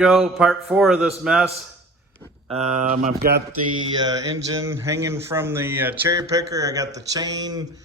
go, part 4 of this mess. I've got the engine hanging from the cherry picker. I got the chain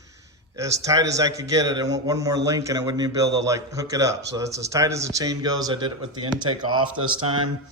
as tight as I could get it. I want one more link and I wouldn't even be able to like hook it up. So it's as tight as the chain goes. I did it with the intake off this time.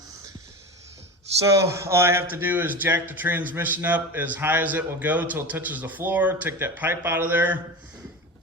So all I have to do is jack the transmission up as high as it will go till it touches the floor, take that pipe out of there,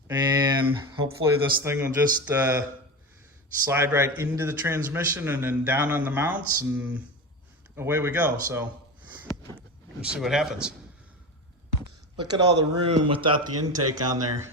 and hopefully this thing will just slide right into the transmission and then down on the mounts, and away we go. So let's see what happens. Look at all the room without the intake on there.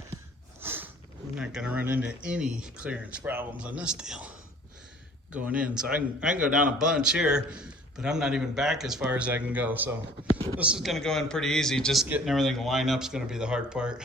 I'm not gonna run into any clearance problems on this deal going in. So I can go down a bunch here, but I'm not even back as far as I can go. So this is gonna go in pretty easy. Just getting everything to line up is gonna be the hard part.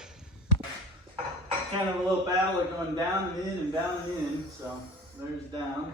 Kind of a little battle of going down and in and down and in. So there's down.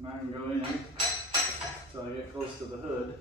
Now I can go in until I get close to the hood.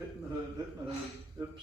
Hitting the hood, oops.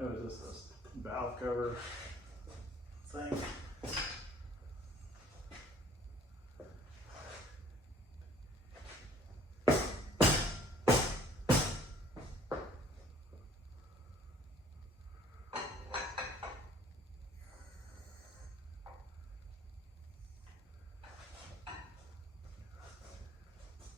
Oh, is this a valve cover thing?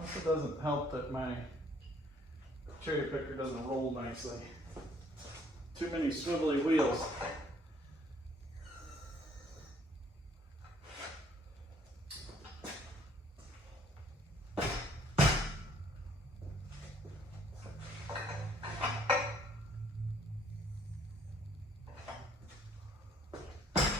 Also doesn't help that my cherry picker doesn't roll nicely. Too many swivelly wheels.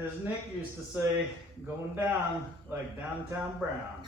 As Nick used to say, going down like downtown Brown.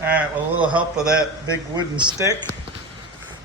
All right, with a little help of that big wooden stick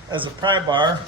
as a pry bar,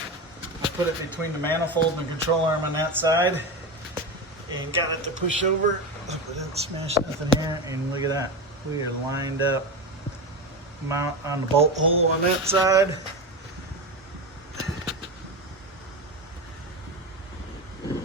I put it between the manifold and the control arm on that side and got it to push over. Look, we didn't smash nothing here, and look at that. We are lined up. Mount on the bolt hole on that side.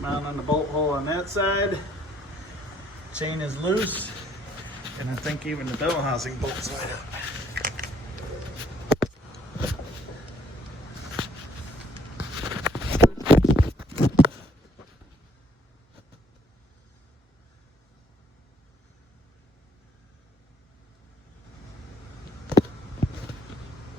Mount on the bolt hole on that side. Chain is loose, and I think even the bell housing bolts right up.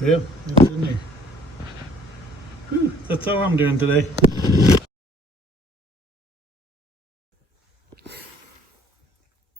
Yeah, it's in there. Whew, that's all I'm doing today.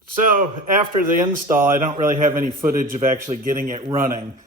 So after the install, I don't really have any footage of actually getting it running.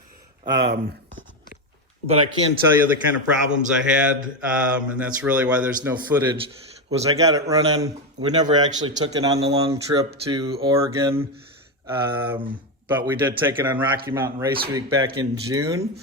But I can tell you the kind of problems I had, and that's really why there's no footage, was I got it running. We never actually took it on the long trip to Oregon, but we did take it on Rocky Mountain Raceweek back in June.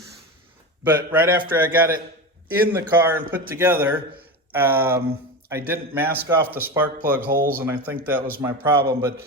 But right after I got it in the car and put together, I didn't mask off the spark plug holes, and I think that was my problem, but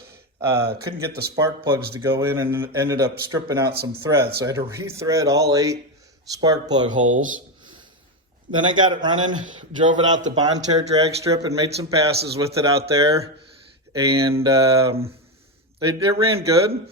couldn't get the spark plugs to go in and ended up stripping out some threads. So I had to rethread all 8 spark plug holes. Then I got it running, drove it out the Bonterre drag strip and made some passes with it out there. And it ran good.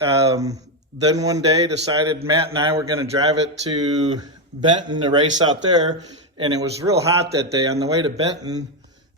Then one day decided Matt and I were going to drive it to Benton to race out there. And it was real hot that day. On the way to Benton,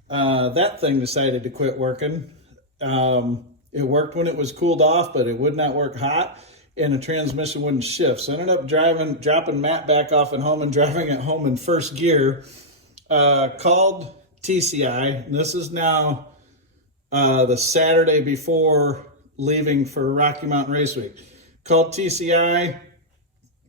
that thing decided to quit working. It worked when it was cooled off, but it would not work hot. And the transmission wouldn't shift. So I ended up dropping Matt back off at home and driving it home in first gear. Called TCI. And this is now the Saturday before leaving for Rocky Mountain Raceweek. Called TCI.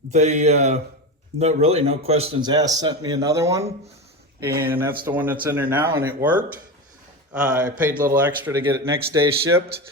They, no questions asked, sent me another one. And that's the one that's in there now, and it worked. I paid a little extra to get it next day shipped.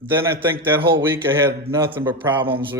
Then I think that whole week I had nothing but problems.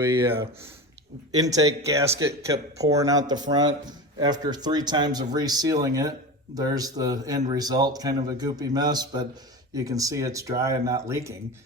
Intake gasket kept pouring out the front. After 3 times of resealing it, there's the end result, kind of a goopy mess, but you can see it's dry and not leaking.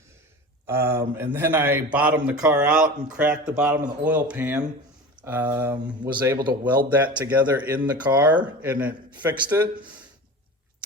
And then I bottomed the car out and cracked the bottom of the oil pan. Was able to weld that together in the car, and it fixed it.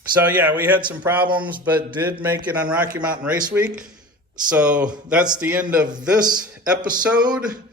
So yeah, we had some problems, but did make it on Rocky Mountain Raceweek. So that's the end of this episode.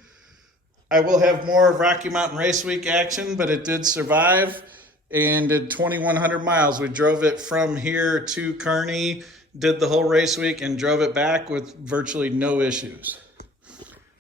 I will have more of Rocky Mountain Raceweek action, but it did survive and did 2,100 miles. We drove it from here to Kearney, did the whole race week, and drove it back with virtually no issues.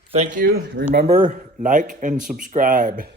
Thank you. Remember, like and subscribe.